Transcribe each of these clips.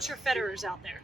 miniature Federers out there,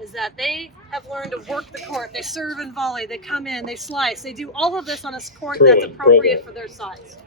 is that they have learned to work the court. They serve and volley, they come in, they slice, they do all of this on a court that's appropriate for their size.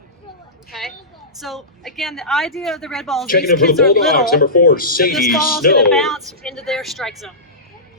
Okay? So again, the idea of the red ball is these kids are little, number 4, so this ball is going to bounce into their strike zone.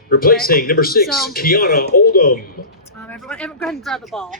Replacing number 6, So, Kiana Oldham. Everyone go ahead and grab the ball.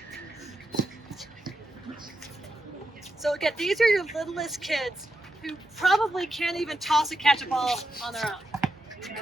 So again, these are your littlest kids who probably can't even toss and catch a ball on their own.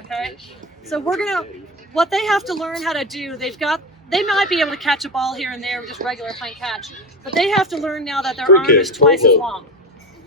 Okay? So what they have to learn how to do, they might be able to catch a ball here and there with just regular plain catch, but they have to learn now that their arm is twice as long.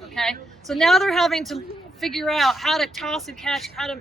Okay? So now they're having to figure out how to toss and catch, how to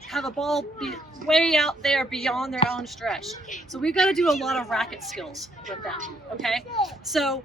have a ball be way out there beyond their own stretch. So we've got to do a lot of racket skills with that. Okay? So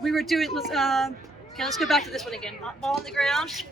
we were doing, let's go back to this one again. Ball on the ground.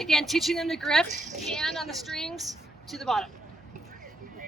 Again, teaching them to grip, hand on the strings to the bottom.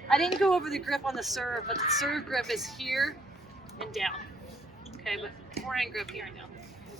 I didn't go over the grip on the serve, but the serve grip is here and down. Okay, but forehand grip here and down.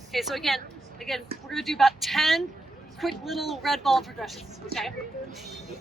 Okay, so again, we're going to do about 10 quick little red ball progressions. Okay,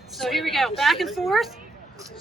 so here we go. Back and forth,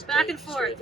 back and forth.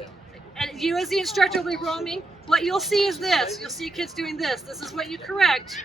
And you as the instructor will be roaming. What you'll see is this. You'll see kids doing this. This is what you correct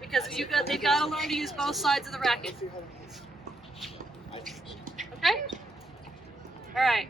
because they've got to learn to use both sides of the racket. Okay? All right.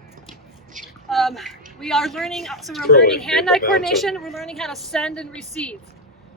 We are learning, so we're learning hand-eye coordination. We're learning how to send and receive.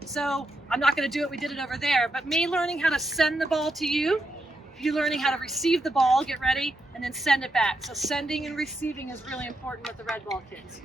So I'm not going to do it. We did it over there. But me learning how to send the ball to you, you learning how to receive the ball, get ready, and then send it back. So sending and receiving is really important with the red ball kids.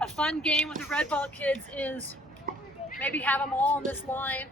A fun game with the red ball kids is maybe have them all on this line,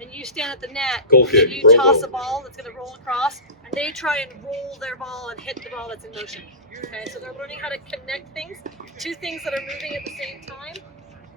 and you stand at the net, and you toss a ball that's going to roll across, and they try and roll their ball and hit the ball that's in motion. Okay, so they're learning how to connect things, two things that are moving at the same time,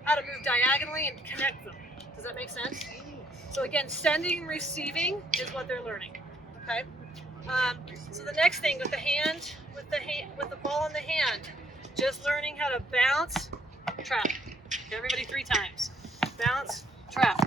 how to move diagonally and connect them. Does that make sense? So again, sending and receiving is what they're learning. Okay. So the next thing with the ball in the hand, just learning how to bounce, trap. Okay, everybody 3 times. Bounce, trap.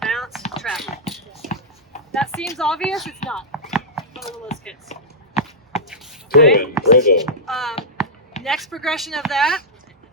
Bounce, trap. That seems obvious. It's not. For the littlest kids. Okay. Next progression of that.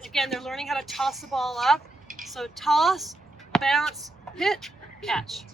Again, they're learning how to toss the ball up. So toss, bounce, hit, catch.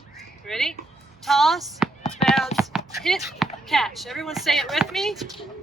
Ready? Toss, bounce, hit, catch. Everyone say it with me.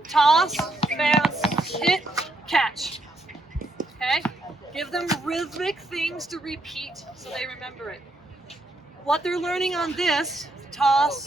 Toss, bounce, hit, catch. Okay? Give them rhythmic things to repeat so they remember it. What they're learning on this, toss,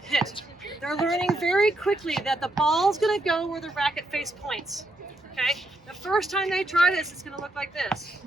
hit. They're learning very quickly that the ball's going to go where the racket face points. Okay? The first time they try this, it's going to look like this.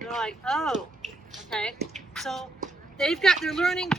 They're like, oh, okay. So they're learning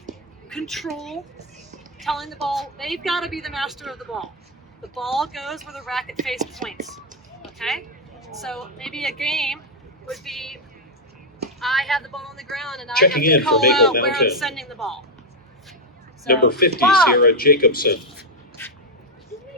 control, telling the ball, they've got to be the master of the ball. The ball goes where the racket face points. Okay? So maybe a game would be, I have the ball on the ground and I have to call out where I'm sending the ball. So, number 50, Sarah Jacobson.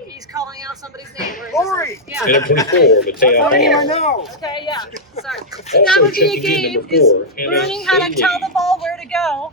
He's calling out somebody's name. Lori! Yeah. And number 24, Matea Hall. Okay, yeah. Sorry. So that would be a game, is learning how to tell the ball where to go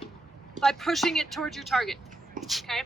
by pushing it towards your target. Okay?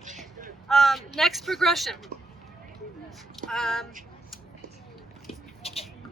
Next progression.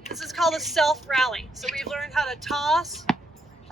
This is called a self-rally. So we've learned how to toss,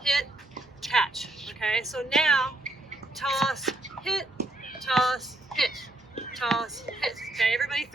hit, catch. Okay? So now, toss, hit, toss, hit. Toss, hit. Okay, everybody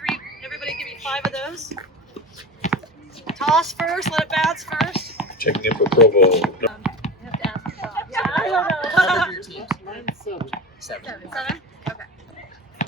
give me 5 of those. Toss first, let it bounce first. Checking in for Provo. You have to ask yourself. Yeah, I don't know. 7. Okay.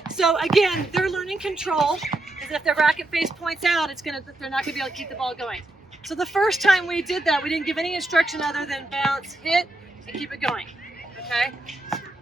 So again, they're learning control, because if their racket face points out, they're not gonna be able to keep the ball going. So the first time we did that, we didn't give any instruction other than bounce, hit, and keep it going. Okay?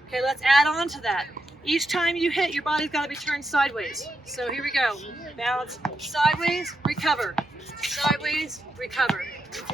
Okay, let's add on to that. Each time you hit, your body's got to be turned sideways. So here we go. Bounce, sideways, recover. Sideways, recover.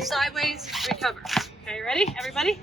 Sideways, recover. Okay, ready? Everybody?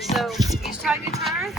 So each time you turn.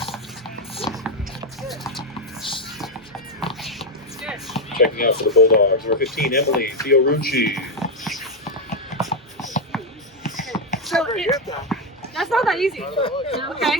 Good. Good. Checking out for the Bulldogs. Number 15, Emily Fiorucci. So that's not that easy. Okay?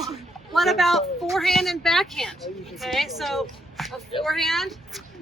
what about forehand and backhand? Okay, so a forehand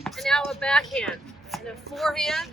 and now a backhand. And a forehand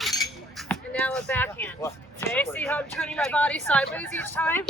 and now a backhand. Okay, see how I'm turning my body sideways each time?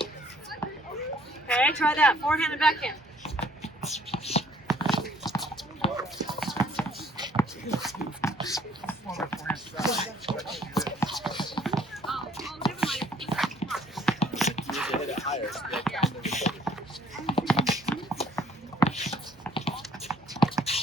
Okay, try that. Forehand and backhand.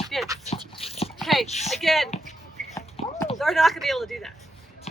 Good. Okay, again, they're not going to be able to do that.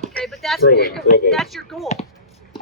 Okay, but that's your goal.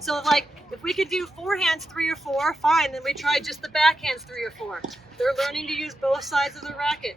So like, if we could do forehands 3 or 4, fine. Then we try just the backhands 3 or 4. They're learning to use both sides of the racket.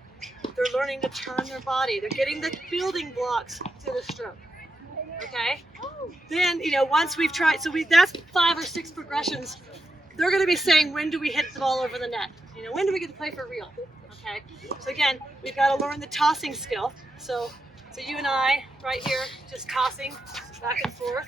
They're learning to turn their body. They're getting the building blocks to the stroke. Okay. Then once we've tried, that's 5 or 6 progressions. They're going to be saying, when do we hit the ball over the net? When do we get to play for real? Okay. So again, we've got to learn the tossing skill. So you and I, right here, just tossing back and forth.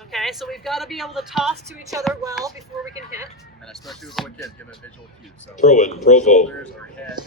Okay, so we've got to be able to toss to each other well before we can hit. And especially with little kids, give a visual cue. So Throw it, Provo. shoulders or head,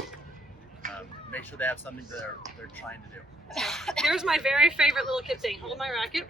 make sure they have something that they're trying to do. Here's my very favorite little kid thing. Hold my racket.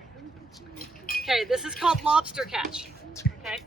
Okay, this is called lobster catch. Okay.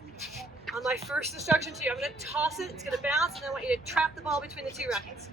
On my first instruction to you, I'm going to toss it. It's going to bounce, and I want you to trap the ball between the 2 rackets.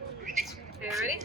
Okay, ready?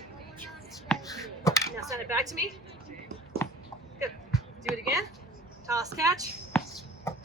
Now send it back to me. Good. Do it again. Toss, catch.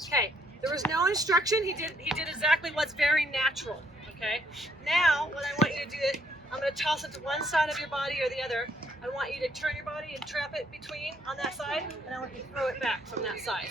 Okay. There was no instruction. He did exactly what's very natural. Okay. Now, when I want you to do it, I'm going to toss it to one side of your body or the other. I want you to turn your body and trap it between on that side, and I want you to throw it back from that side.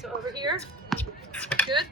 So over here. Good.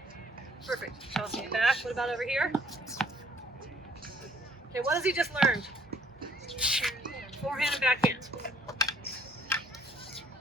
Perfect. Tossing it back. What about over here? Okay. What has he just learned? Forehand and backhand.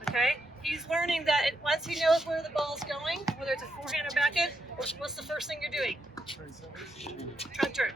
Okay. He's learning that once he knows where the ball's going, whether it's a forehand or backhand, what's the first thing you're doing? Trunk turn.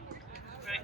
Right.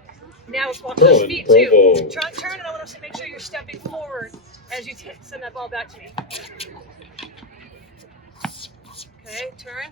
Now let's walk those feet too. Trunk turn, and I want to make sure you're stepping forward as you send that ball back to me. Okay, turn.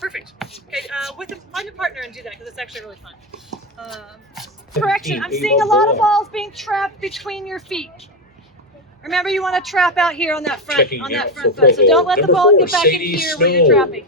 Perfect. Okay, find a partner and do that because it's actually really fun. Correction, I'm seeing a lot of balls being trapped between your feet. Remember, you want to trap out here on that front foot. So don't let the ball get back in here where you're trapping.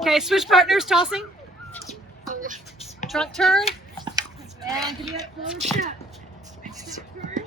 Okay, switch partners, tossing. Trunk turn. And give me that forward step. Step turn.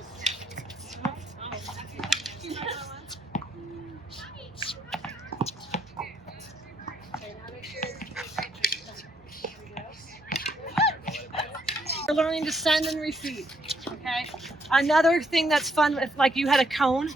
We're learning to send and receive. Okay. Another thing that's fun, if like you had a cone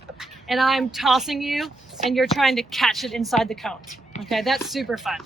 and I'm tossing you and you're trying to catch it inside the cone. Okay, that's super fun.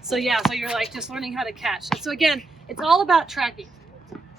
So yeah, so you're like just learning how to catch. So again, it's all about tracking.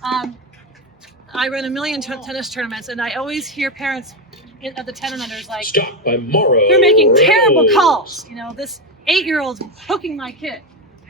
I run a million tennis tournaments, and I always hear parents at the 10 and unders like, Stop by Morrow. They're making terrible calls. This 8-year-old's hooking my kid.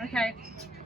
Okay,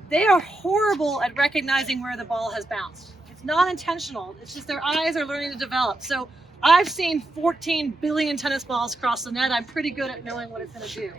they are horrible at recognizing where the ball has bounced. It's not intentional. It's just their eyes are learning to develop. So I've seen 14 billion tennis balls cross the net. I'm pretty good at knowing what it's going to do.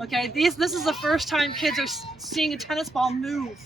Okay, this is the first time kids are seeing a tennis ball move.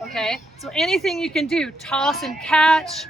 Okay, so anything you can do, toss and catch,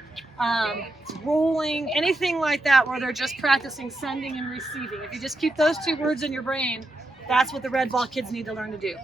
rolling, anything like that where they're just practicing sending and receiving. If you just keep those 2 words in your brain, that's what the red ball kids need to learn to do.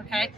Okay,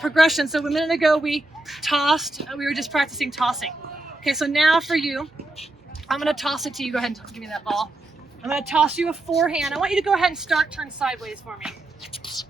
progression. So a minute ago we tossed. We were just practicing tossing. Okay, so now for you, I'm going to toss it to you. Go ahead and give me that ball. I'm going to toss you a forehand. I want you to go ahead and turn sideways for me.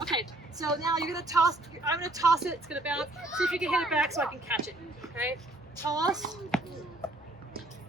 Okay, so now you're going to toss. I'm going to toss it. It's going to bounce. See if you can hit it back so I can catch it. Okay, toss.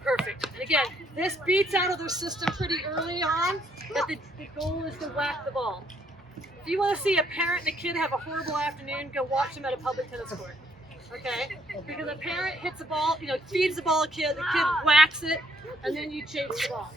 Perfect. And again, this beats out of their system pretty early on, but the goal is to whack the ball. If you want to see a parent and a kid have a horrible afternoon, go watch them at a public tennis court. Okay? Because a parent hits a ball, feeds the ball a kid, the kid whacks it, and then you chase the ball.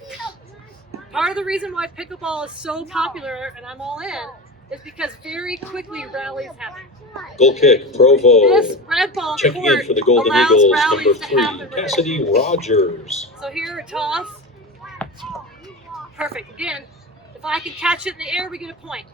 Part of the reason why pickleball is so popular, and I'm all in, is because very quickly rallies happen. Goal kick, Provo. This red ball Checking court in for the Golden allows Eagles, rallies number to 3, happen. Cassidy Rogers. So here, toss. Perfect. Again, if I can catch it in the air, we get a point.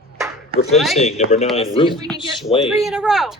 Replacing number 9, Let's see if Ruth we can get Swain. 3 in a row. All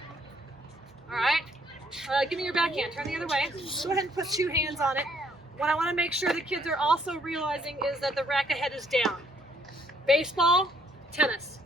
right. Give me your backhand. Turn the other way. Go ahead and put 2 hands on it. What I want to make sure the kids are also realizing is that the racket head is down. Baseball, tennis.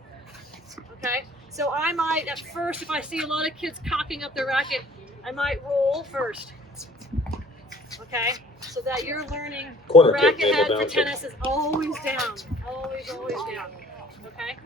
Okay? So I might, at first, if I see a lot of kids cocking up their racket, I might roll first. Okay? So that you're learning Corner the kick, racket head Mabel for Mountain. tennis is always down. Always down. Okay?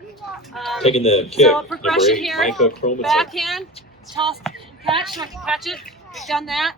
Taking the kick, So a number progression 8, here. Micah Kromitzer. Backhand, toss, catch, so I can catch it. We've done that.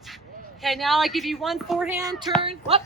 Okay, now I give you 1 forehand turn. Whoop.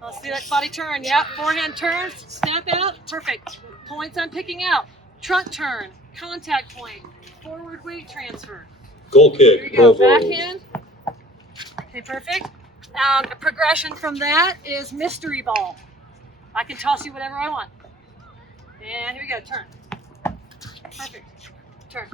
Let's see that body turn. Yep, forehand turn, snap out. Perfect. Points I'm picking out. Trunk turn, contact point, forward weight transfer. Goal Here kick, we go, Provo. backhand. Okay, perfect. A progression from that is mystery ball. I can toss you whatever I want. And here we go, turn. Perfect. Turn.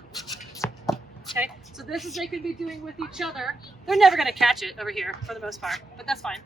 Okay, so this is they could be doing with each other. They're never going to catch it over here for the most part, but that's fine.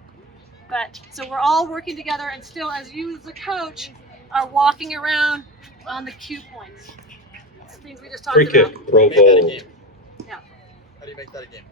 But so we're all working together, and still, as you as a coach are walking around on the cue points. That's the things we just talked Free about. kick, Provo. Make that a game. Yeah. How do you make that a game?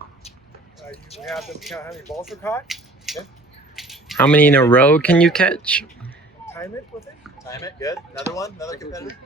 You have them count how many balls are caught, How many in a row can you catch? time it with it. Time it. Good. Another one. Another competitor.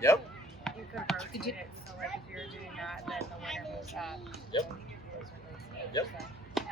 Yep. You could rotate it, so like if you're doing that, then the winner moves up. Yep. Yep.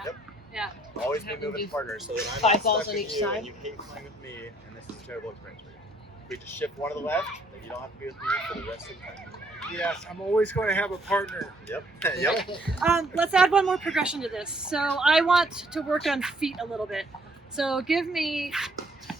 Yep. Yeah. Always be moving partners so that I'm 5 not balls stuck on with each you side. and you hate playing with me, and this is a terrible experience for you. If we just shift one to the left, then you don't have to be with me for the rest of the time. Yes, I'm always going to have a partner. Yep. Yep. Let's add one more progression to this. So I want to work on feet a little bit. So give me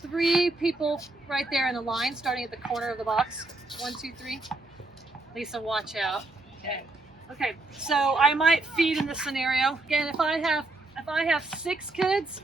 3 people right there in a line, starting at the corner of the box. 1, 2, 3. Lisa, watch out. Okay. Okay. So I might feed in this scenario. Again, if I have 6 kids,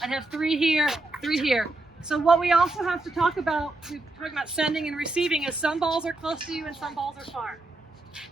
I'd have 3 here, 3 here. So what we also have to talk about, we're talking about sending and receiving, is some balls are close to you and some balls are far.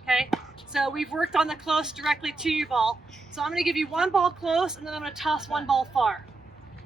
Okay. So we've worked on the close directly to you ball. So I'm going to give you 1 ball close, and then I'm going to toss 1 ball far.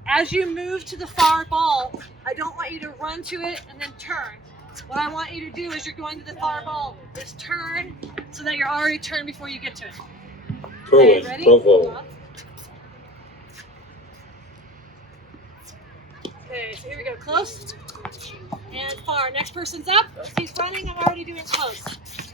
As you move to the far ball, I don't want you to run to it and then turn. What I want you to do as you're going to the far ball is turn so that you're already turned before you get to it. Okay, Throwing, ready? Provo. Okay, so here we go. Close and far. Next person's up. He's running. I'm already doing close.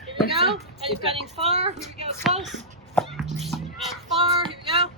Here we go. And he's running far. Here we go. Close and far. Here we go.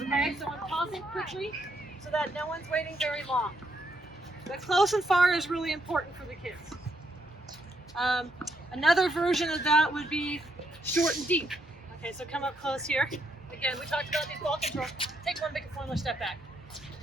Okay, so I'm tossing quickly so that no one's waiting very long. The close and far is really important for the kids. Another version of that would be short and deep. Okay, so come up close here. Again, we talked about these ball controls. Take 1 big one more step back.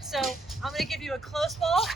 So I'm going to give you a close ball,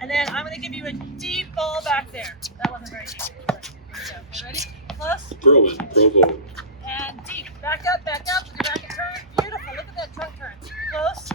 and then I'm going to give you a deep ball back there. That wasn't very deep. Okay, ready? Close. Throwing, Provo. And deep. Back up with your racket turn. Beautiful. Look at that trunk turn. Close.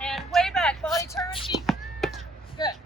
And way back. Body turn. Deep. Good.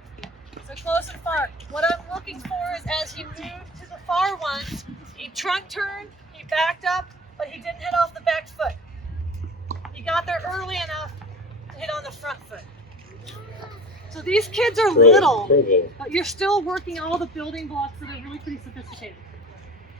So close and far. What I'm looking for is as he moved to the far one, he trunk turned, he backed up, but he didn't hit off the back foot. He got there early enough to hit on the front foot. So these kids are Throwing, little, Provo. but you're still working all the building blocks that are really pretty sophisticated.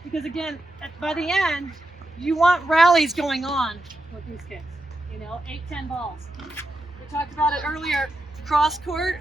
Because again, by the end, you want rallies going on with these kids. You know, 8, 10 balls. We talked about it earlier, cross court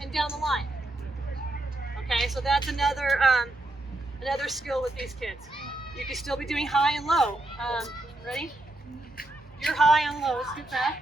and down the line. Okay, so that's another skill with these kids. You can still be doing high and low. Ready? You're high and low. Let's get that.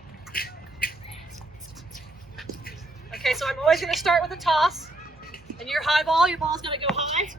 Okay, so I'm always going to start with a toss. And your high ball, your ball's going to go high.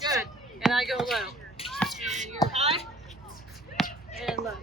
Good. And I go low. And you're high and low.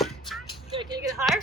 Okay, can you get it higher?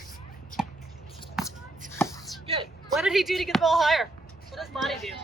Good. What did he do to get the ball higher? What does Monty do? Did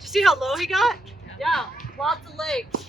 you see how low he got? Yeah, lots of legs.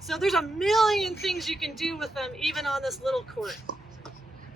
So there's a million things you can do with them, even on this little court.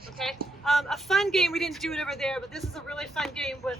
Okay? A fun game, we didn't do it over there, but this is a really fun game with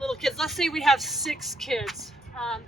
little kids. Let's say we have 6 kids. I'm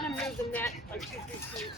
going to move the net like 2, 3 feet.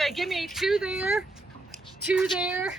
Okay, give me 2 there, 2 there,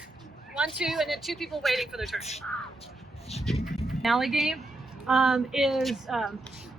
1, 2, and then 2 people waiting for their turn. Alley game is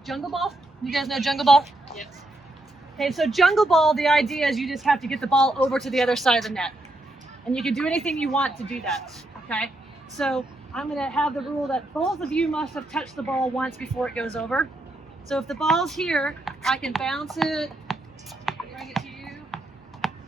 Jungle Ball. You guys know Jungle Ball? Yes. Okay, so Jungle Ball, the idea is you just have to get the ball over to the other side of the net. And you can do anything you want to do that, okay? So I'm gonna have the rule that both of you must have touched the ball once before it goes over. So if the ball's here, I can bounce it, bring it to you,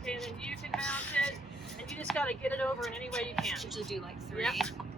okay, and then you can bounce it, and you just gotta get it over in any way you can. Usually do like 3. Yep.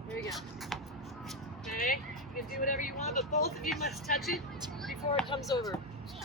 There you go. Okay, you can do whatever you want, but both of you must touch it before it comes over.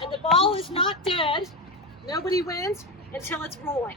And the ball is not dead. Nobody wins until it's rolling.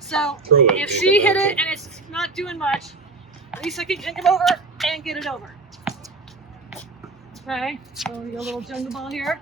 So Throw it. if she hit it and it's not doing much, Lisa can kick it over and get it over. Okay, so your little Jungle Ball here.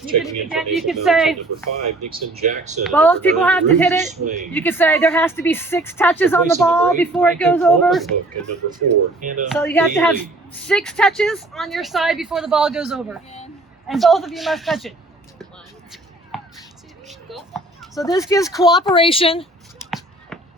Checking in from You Maple could Mountain, say number 5, Nixon Jackson. both Number people 9, have to hit Ruth it. Swain. You could say there has to be 6 touches on the Replacing ball number 8, before it Micah goes over. Fallenhoek, and number 4, Hannah So you have to have Bailey. 6 touches on your side before the ball goes over. And both of you must touch it. 1, 2, go. So this gives cooperation.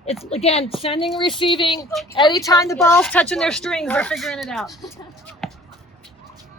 It's, again, sending and receiving. Anytime the ball's touching their strings, they're figuring it out.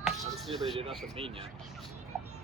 I haven't seen anybody do nothing mean yet.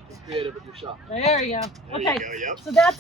Just creative with your shot. There you go. There Okay, you go, yep. so that's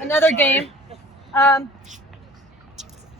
another game.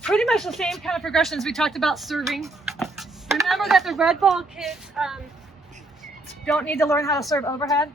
Pretty much the same kind of progressions we talked about serving. Remember that the red ball kids don't need to learn how to serve overhead.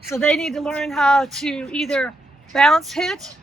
So they need to learn how to either bounce hit,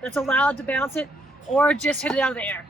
that's allowed to bounce it, or just hit it out of the air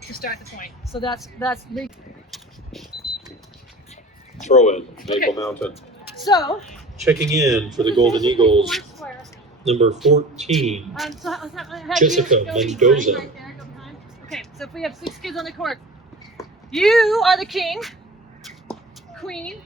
to start the point. So that's the. Throw it, Maple Okay. Mountain. So Checking in for the Golden Eagles, number 14, So I'll have Jessica you go Mendoza. behind right there, go behind. Okay, so if we have 6 kids on the court, you are the king, queen,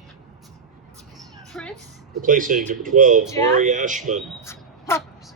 prince, replacing number 12, Jack. Lori Ashman. puppers.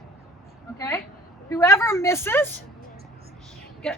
Okay? Whoever misses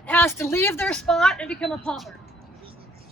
has to leave their spot and become a pauper.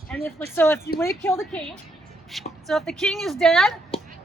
And if we kill the king, so if the king is dead,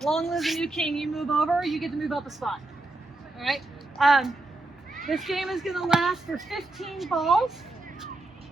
long live the new king, you move over, you get to move up a spot. All right? This game is going to last for 15 balls.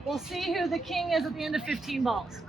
We'll see who the king is at the end of 15 balls.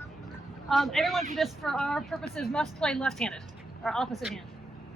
Everyone for our purposes, must play left-handed, or opposite hand.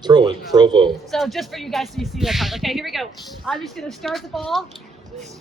Throw in, Provo. So just for you guys to see that part. Okay, here we go. I'm just going to start the ball,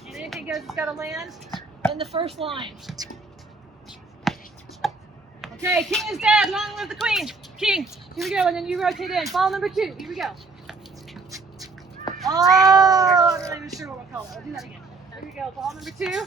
and anything goes, it's got to land in the first line. Okay, king is dead. Long live the queen. King. Here we go, and then you rotate in. Ball number 2. Here we go. Oh, I'm not even sure what we'll call it. I'll do that again. Here we go. Ball number 2.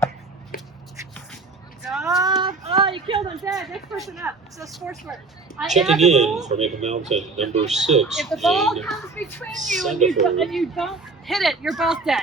Good job. Oh, you killed him. Dead. Next person up. So sportswear. Checking in for Maple Mountain, number 6, If the ball Jane comes between you Sandefur. and you don't hit it, you're both dead.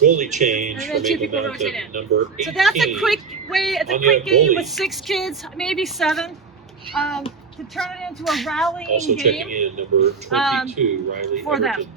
Goalie change And for then 2 Maple people Mountain, rotate in. number 18. So that's a quick way, it's a Anya quick game Goalie. with 6 kids, maybe 7, to turn it into a rallying Also checking game in, number 22, Riley for them. Everton.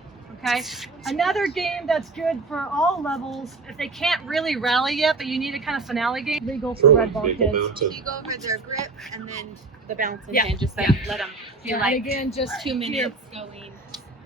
Okay. Another game that's good for all levels, if they can't really rally yet, but you need a kind of finale game, legal for Throw red in, ball Maple kids. Mountain. You go over their grip and then the bouncing Yeah. and just let them do Yeah, like and again, just 2 minutes here. going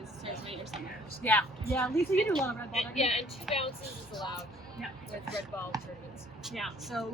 is certainly or something. Yeah. Yeah, Lisa, you do a lot of red ball. And, don't you? yeah, and 2 bounces is allowed Yeah. with red ball tournaments. Yeah, so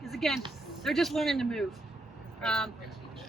because again, they're just learning to move.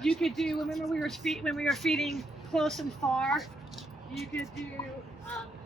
You could do, remember when we were feeding close and far, you could do,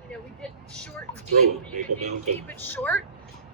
we did short and Throw deep, it, you Maple could do Mountain. deep and short,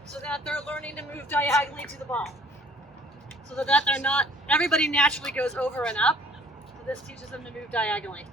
so that they're learning to move diagonally to the ball. So that they're not, everybody naturally goes over and up, so this teaches them to move diagonally.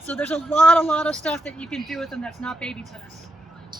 So there's a lot of stuff that you can do with them that's not baby tennis.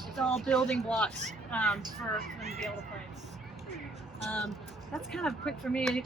It's all building blocks for them to be able to play. That's kind of quick for me.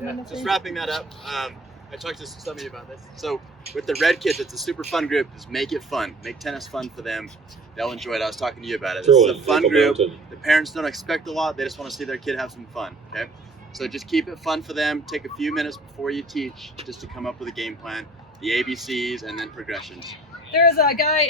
Yeah, just wrapping that up. I talked to some of you about this. So with the red kids, it's a super fun group. Just make it fun. Make tennis fun for them. They'll enjoy it. I was talking to you about it. Throw This in, is a fun Maple group. Mountain. The parents don't expect a lot. They just want to see their kid have some fun. Okay. So just keep it fun for them. Take a few minutes before you teach just to come up with a game plan, the ABCs, and then progressions. There's a guy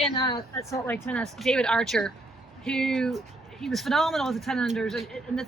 at Salt Lake Tennis, David Archer, who he was phenomenal as a 10 unders, and it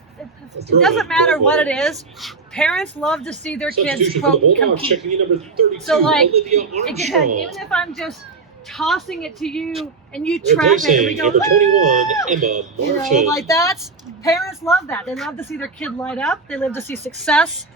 doesn't matter what it is. Parents love to see their kids Substitution for the Bulldogs, compete. checking in number 32, So, like, Olivia It can, Armstrong. even if I'm just tossing it to you and you trap it and we Replacing go, number 21, Emma you know, Marchand. like that's, parents love that. They love to see their kid light up. They love to see success,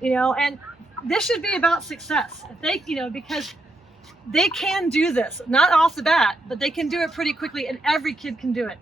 you know, and this should be about success. If they, you know, because they can do this, not off the bat, but they can do it pretty quickly and every kid can do it.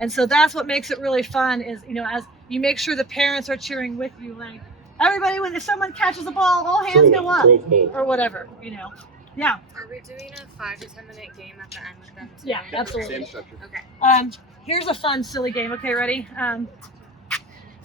And so that's what makes it really fun is, you know, as you make sure the parents are cheering with you, like everybody, if someone catches the ball, all hands go up or whatever, you know. Yeah. Are we doing a 5 to 10 minute game at the end with them too? Yeah, absolutely. Same structure. Okay. Here's a fun, silly game. Okay, ready?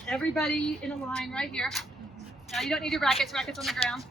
Everybody in a line right here. Now you don't need your rackets. Rackets on the ground.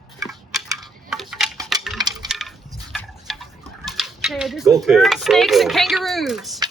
Okay, this is birds, snakes, and kangaroos.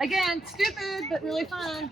Again, stupid, but really fun.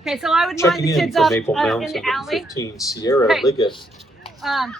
Okay, so I would line Checking the in kids for up Maple in Mountain, the number alley. 15, Sierra Okay. Liggett.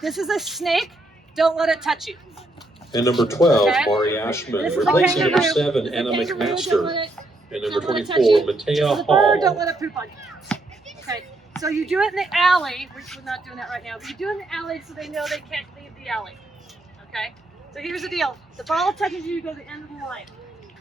This is a snake. Don't let it touch you. And number 12, Okay. Mari Ashman. This is a Replacing number kangaroo. 7, It's a Anna kangaroo, don't McMaster. let it- And number don't let it touch 24, you. Matea The bird, don't Hall. let it poop on you. Okay, so you do it in the alley. We're not doing that right now, but you do it in the alley so they know they can't leave the alley. Okay, so here's the deal. The ball touches you, you go to the end of the line.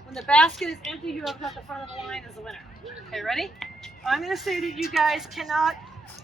When the basket is empty, whoever's at the front of the line is the winner. Okay, ready? I'm gonna say that you guys cannot,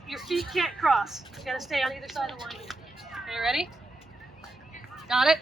your feet can't cross. You gotta stay on either side of the line. Okay, ready? Got it?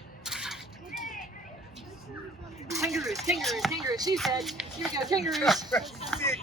Kangaroos, kangaroos, kangaroos. She said, here we go, kangaroos.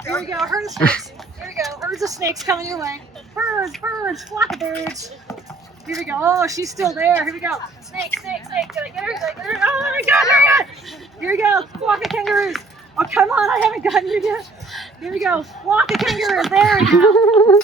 Here we go, herd of snakes. Here we go, herds of snakes coming your way. Birds, birds, flock of birds. Here we go. Oh, she's still there. Here we go. Snake, snake, snake. Did I get her? Did I get her? Oh my God, here we go. Here we go, flock of kangaroos. Oh, come on, I haven't gotten you yet. Here we go, flock of kangaroos. There we go.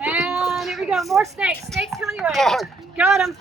And here we go, more snakes. Snakes coming your way. Got them.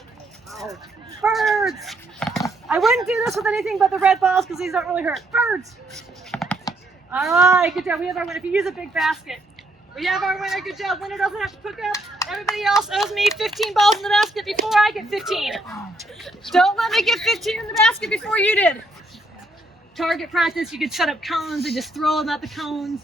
Birds. I wouldn't do this with anything but the red balls because these don't really hurt. Birds. All right, good job. We have our winner. If you use a big basket, we have our winner. Good job. Winner doesn't have to pick up. Everybody else owes me 15 balls in the basket before I get 15. Don't let me get 15 in the basket before you did. Target practice. You could set up cones and just throw them at the cones.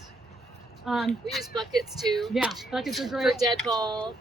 We use buckets too. Yeah, buckets are For great. dead ball.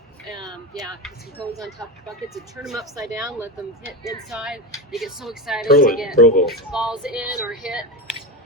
Yeah, put some cones on top of buckets and turn them upside down, let them hit inside. They get so excited Throw to it, get Provo. balls in or hit.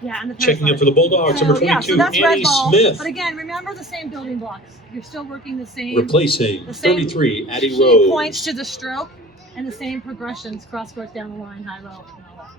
Yeah, and the Checking in for the Bulldogs, number 22, so that's red Annie ball. Smith. But again, remember the same building blocks. You're still working the same. Replacing the same 33, Addie key Rose. points to the stroke and the same progressions, cross course down the line, high low, and all that.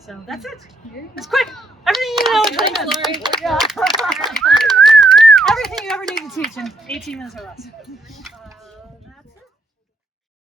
So that's it. It's quick. Everything you know. Thanks, Lori. Yeah. Everything you ever need to teach in 18 minutes or less.